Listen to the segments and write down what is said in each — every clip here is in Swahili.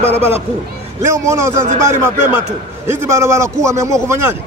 katika barabara kuu. Leo umeona Wazanzibari mapema tu hizi barabara kuu wameamua kufanyaje?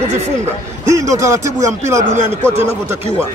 Kuzifunga. Hii ndio taratibu ya mpira duniani kote inavyotakiwa.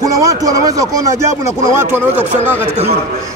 Kuna watu wanaweza kuona ajabu na kuna watu wanaweza kushangaa katika hili.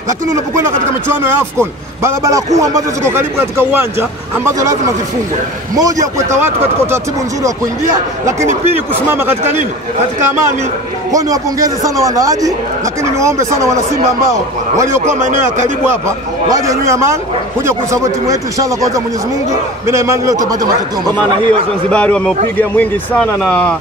Lakini unapokwenda katika michuano ya AFCON, barabara kuu ambazo ziko karibu katika uwanja ambazo lazima zifungwe. Moja, kuweka watu katika utaratibu nzuri wa kuingia, lakini pili, kusimama katika nini? Katika amani. Kwa niwapongeze sana waandaaji, lakini niwaombe sana wana Simba ambao waliokuwa maeneo ya karibu hapa waje New Amani kuja kusupport timu yetu, inshallah kwa Mwenyezi Mungu. Mimi na imani leo tutapata matokeo. Kwa maana hiyo Zanzibari wameupiga mwingi sana na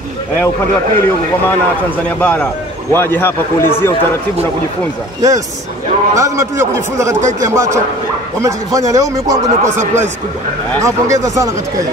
upande wa pili huko, kwa maana Tanzania bara waje hapa kuulizia utaratibu na kujifunza. Yes, lazima tuje kujifunza katika hiki ambacho wamechokifanya leo. Mimi kwangu imekuwa surprise kubwa. Nawapongeza sana katika hili.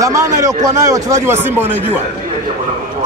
Zamana iliyokuwa nayo wachezaji wa Simba wanaijua.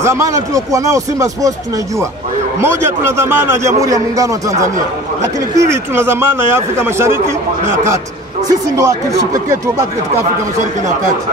Zamana tuliokuwa nao Simba Sports tunaijua. Moja, tuna dhamana ya Jamhuri ya Muungano wa Tanzania. Lakini pili, tuna dhamana ya Afrika Mashariki na ya Kati. Sisi ndio wakilishi pekee tuobaki katika Afrika Mashariki na Kati.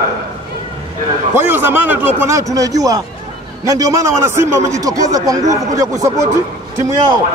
Kwa hiyo dhamana tuliokuwa nayo tunaijua, na ndio maana wana Simba wamejitokeza kwa nguvu kuja kuisupport timu yao.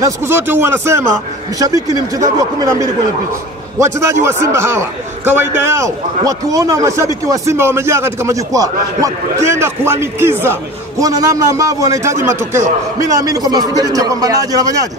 Na siku zote huwa wanasema mshabiki ni mchezaji wa 12 kwenye pitch. Wachezaji wa Simba hawa kawaida yao wakiona mashabiki wa Simba wamejaa katika majukwaa, wakienda kuanikiza kuona namna ambavyo wanahitaji matokeo, mimi naamini kwamba spirit ya pambanaji na fanyaji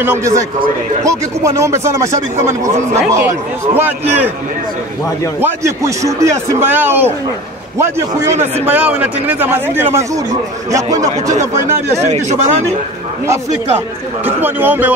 inaongezeka. Kwa kikubwa niombe sana mashabiki kama nilivyozungumza hapo awali, waje kuishuhudia Simba yao, waje kuiona Simba yao inatengeneza mazingira mazuri ya kwenda kucheza fainali ya shirikisho barani Afrika. Kikubwa ni waombe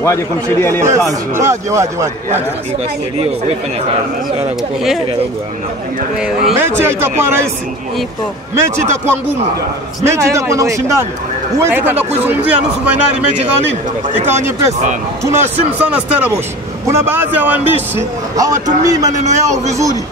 waje kumshuhudia ile mpanzo. Mechi itakuwa rahisi, mechi itakuwa ngumu, mechi itakuwa na ushindani. Huwezi kwenda kuizungumzia nusu fainali mechi ikawa nini? Ikawa nyepesi. Tunaheshimu sana Stellenbosch. Kuna baadhi ya waandishi hawatumii maneno yao vizuri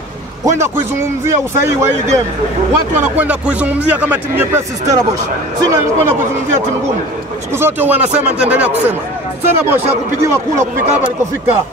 kwenda kuizungumzia usahihi wa hii game. Watu wanakwenda kuizungumzia kama timu nyepesi Stellenbosch. Sina nilikwenda kuzungumzia timu ngumu. Siku zote huwa anasema, nitaendelea kusema, Stellenbosch hakupigiwa kula kufika hapa alikofika.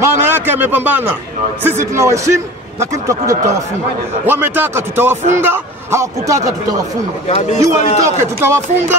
Maana yake amepambana. Sisi tunawaheshimu, lakini tutakuja tutawafunga. Wametaka tutawafunga, hawakutaka tutawafunga. Jua litoke tutawafunga,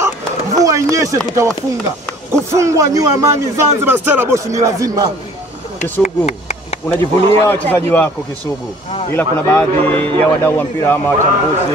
mvua inyeshe tutawafunga. Kufungwa New Amani Zanzibar Stellenbosch ni lazima. Kisugu, unajivunia wachezaji wako Kisugu, ila kuna baadhi ya wadau wa mpira ama wachambuzi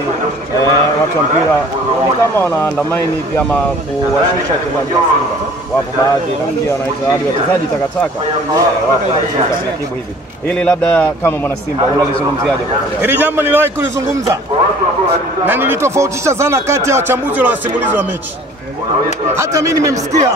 watu wa mpira ni kama wanaandamana hivi ama kuwashusha wachezaji wa Simba. Wapo baadhi na pia wanaita hadi wachezaji takataka wapo taratibu hivi. Ili labda kama mwana Simba unalizungumziaje? Hili jambo niliwahi kulizungumza na nilitofautisha sana kati ya wachambuzi na wasimulizi wa mechi. Hata mimi nimemsikia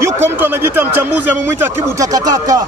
yuko mtu anajiita mchambuzi amemuita Kibu takataka.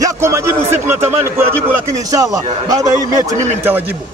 Yako majibu sisi tunatamani kuyajibu, lakini inshallah baada ya hii mechi mimi nitawajibu.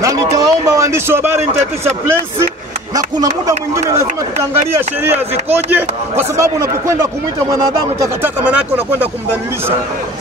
Na nitawaomba waandishi wa habari, nitaitisha press, na kuna muda mwingine lazima tutaangalia sheria zikoje, kwa sababu unapokwenda kumuita mwanadamu takataka maana yake unakwenda kumdhalilisha.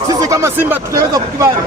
Sisi kama Simba tutaweza kukubali.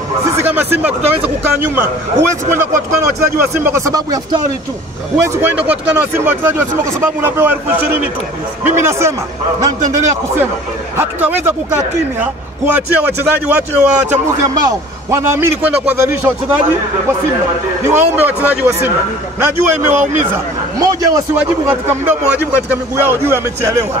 Sisi kama Simba tutaweza kukaa nyuma. Huwezi kwenda kuwatukana wachezaji wa Simba kwa sababu ya iftari tu. Huwezi kwenda kuwatukana wachezaji wa Simba kwa sababu unapewa 20,000 tu. Mimi nasema na nitaendelea kusema, hatutaweza kukaa kimya kuachia wachezaji wachambuzi ambao wanaamini kwenda kuwadhalilisha wachezaji wa Simba. Ni waombe wachezaji wa Simba, najua imewaumiza. Moja, wasiwajibu katika mdomo, wajibu katika miguu yao juu ya mechi ya leo.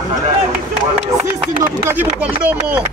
Sisi ndo tutajibu kwa mdomo,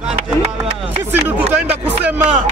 sisi ndo tutaenda kusema.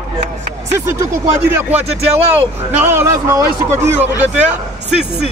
Sisi tuko kwa ajili ya kuwatetea wao, na wao lazima waishi kwa ajili ya kutetea sisi.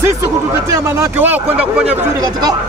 Sisi kututetea maana yake wao kwenda kufanya vizuri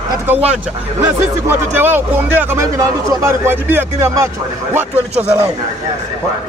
katika uwanja, na sisi kuwatetea wao kuongea kama hivi na waandishi wa habari kuwajibia kile ambacho watu walichodharau.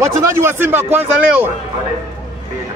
Wachezaji wa Simba kwanza leo,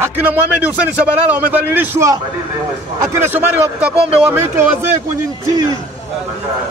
akina Mohamed Hussein Shabalala wamedhalilishwa, akina Shomari wa Kapombe wameitwa wazee kwenye nchi,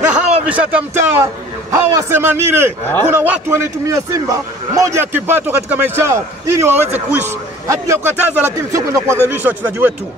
na hawa vishatamtaa, hawa semanire. Kuna watu wanaitumia Simba moja ya kipato katika maisha yao ili waweze kuishi. Hatujakataza, lakini sio kwenda kuwadhalilisha wachezaji wetu.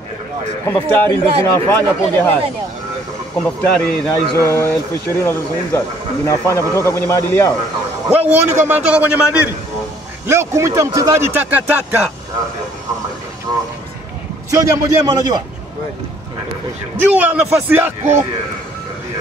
Kwamba futari ndio zinawafanya poge haya, kwamba futari na hizo 20,000 unazozungumza zinawafanya kutoka kwenye maadili yao. Wewe uone kwamba anatoka kwenye maadili? Leo kumuita mchezaji takataka sio jambo jema. Unajua, jua nafasi yako,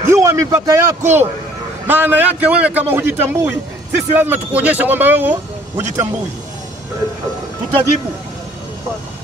jua mipaka yako. Maana yake wewe kama hujitambui, sisi lazima tukuonyeshe kwamba wewe hujitambui. Tutajibu.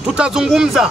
tutazungumza,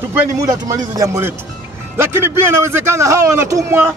tupeni muda tumalize jambo letu. Lakini pia inawezekana hawa wanatumwa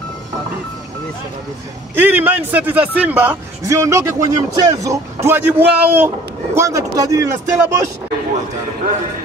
ili mindset za Simba ziondoke kwenye mchezo, tuwajibu wao. Kwanza tutajiri na Stellenbosch.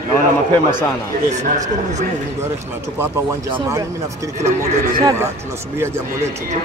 Naona mapema sana. Yes, nashukuru Mwenyezi Mungu wa rehema. Tuko hapa uwanja wa Amani. Mimi nafikiri kila mmoja anajua tunasubiria jambo letu tu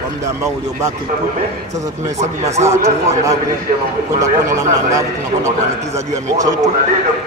kwa muda ambao uliobaki tu. Sasa tunahesabu masaa tu ambapo kwenda kuona namna ambavyo tunakwenda kuanikiza juu ya mechi yetu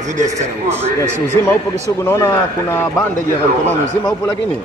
dhidi ya Stellenbosch. Yes, uzima upo Kisugu, naona kuna bandage ya mkononi. Uzima upo lakini?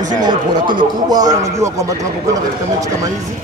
Uzima upo lakini kubwa, unajua kwamba tunapokwenda katika mechi kama hizi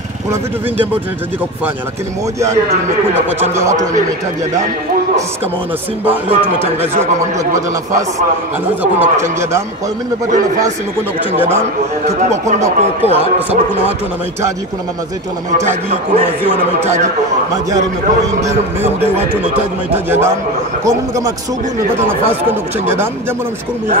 kuna vitu vingi ambavyo tunahitajika kufanya, lakini moja tumekwenda kuwachangia watu wenye mahitaji ya damu. Sisi kama wana Simba leo tumetangaziwa kwamba mtu akipata nafasi anaweza kwenda kuchangia damu. Kwa hiyo mimi nimepata nafasi, nimekwenda kuchangia damu. Kikubwa kwenda kuokoa, kwa sababu kuna watu wana mahitaji, kuna mama zetu wana mahitaji, kuna wazee wana mahitaji, majari imekuwa wengi, mende, watu wanahitaji mahitaji ya damu. Kwa hiyo mimi kama Kisugu nimepata nafasi kwenda kuchangia damu, jambo namshukuru Mwenyezi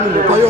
Mungu. Kwa hiyo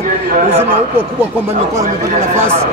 uzima upo kubwa kwamba nilikuwa nimepata nafasi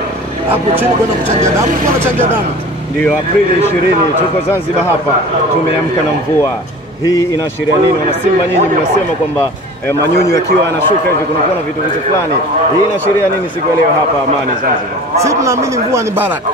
hapo chini kwenda kuchangia damu, kwa kuchangia damu. Ndio, Aprili 20 tuko Zanzibar hapa, tumeamka na mvua. Hii inaashiria nini? Wana Simba nyinyi mnasema kwamba manyunyu yakiwa yanashuka hivi kunakuwa na vitu fulani. Hii inaashiria nini siku ya leo hapa Amani Zanzibar? Sisi tunaamini mvua ni baraka.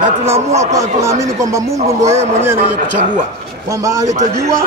Na tunaamini kwamba Mungu ndio yeye mwenyewe ndiye kuchagua kwamba alete jua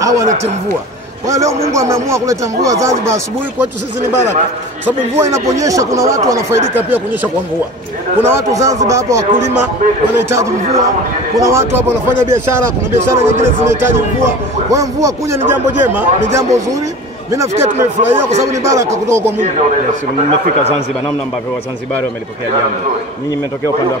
au alete mvua. Kwa leo Mungu ameamua kuleta mvua Zanzibar asubuhi, kwetu sisi ni baraka. Sababu mvua inaponyesha kuna watu wanafaidika pia kunyesha kwa mvua. Kuna watu Zanzibar hapa wakulima wanahitaji mvua. Kuna watu hapa wanafanya biashara, kuna biashara nyingine zinahitaji mvua. Kwa hiyo mvua kuja ni jambo jema, ni jambo zuri. Mimi nafikiri tumefurahia kwa sababu ni baraka kutoka kwa Mungu. Yes, mmefika Zanzibar, namna ambavyo Wazanzibari wamelipokea jambo. Nyinyi mmetokea upande wa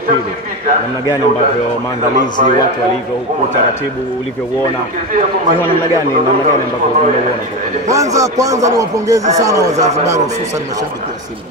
pili. Namna gani ambavyo maandalizi watu walivyo, utaratibu ulivyouona, ni namna gani ambavyo mmeuona? Kwanza ni wapongezi sana Wazanzibari, hususan mashabiki wa Simba.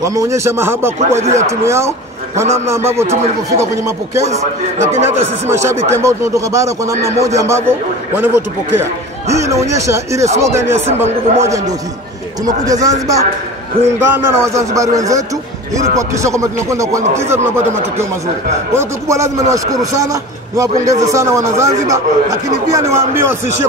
Wameonyesha mahaba kubwa juu ya timu yao kwa namna ambavyo timu ilipofika kwenye mapokezi, lakini hata sisi mashabiki ambao tunatoka bara kwa namna moja ambavyo wanavyotupokea. Hii inaonyesha ile slogan ya Simba nguvu moja ndio hii. Tumekuja Zanzibar kuungana na Wazanzibari wenzetu ili kuhakikisha kwamba tunakwenda kuanikiza, tunapata matokeo mazuri. Kwa hiyo kikubwa lazima niwashukuru sana, niwapongeze sana wana Zanzibar, lakini pia niwaambie wasiishie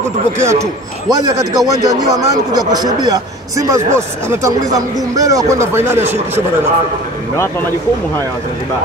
kutupokea tu. Waje katika uwanja wa Amani kuja kushuhudia Simba Sports anatanguliza mguu mbele wa kwenda fainali ya shirikisho barani Afrika. Mmewapa majukumu haya Wazanzibari?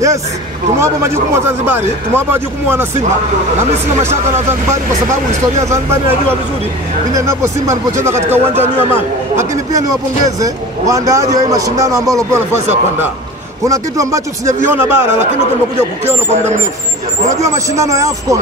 Yes, tumewapa majukumu Wazanzibari, tumewapa majukumu wana Simba. Na mimi sina mashaka na Wazanzibari kwa sababu historia ya Zanzibar najua vizuri vile ninapo Simba alipocheza katika uwanja wa Amani. Lakini pia niwapongeze waandaaji wa mashindano ambao walopewa nafasi ya kuandaa. Kuna kitu ambacho sijaviona bara lakini tumekuja kukiona kwa muda mrefu. Unajua mashindano ya AFCON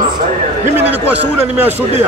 mimi nilikuwa shuhuda, nimeyashuhudia.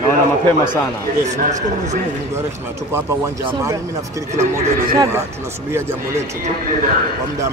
Naona mapema sana. Yes, nashukuru Mwenyezi Mungu wa rehema. Tuko hapa uwanja wa Amani. Mimi nafikiri kila mmoja anajua tunasubiria jambo letu tu kwa muda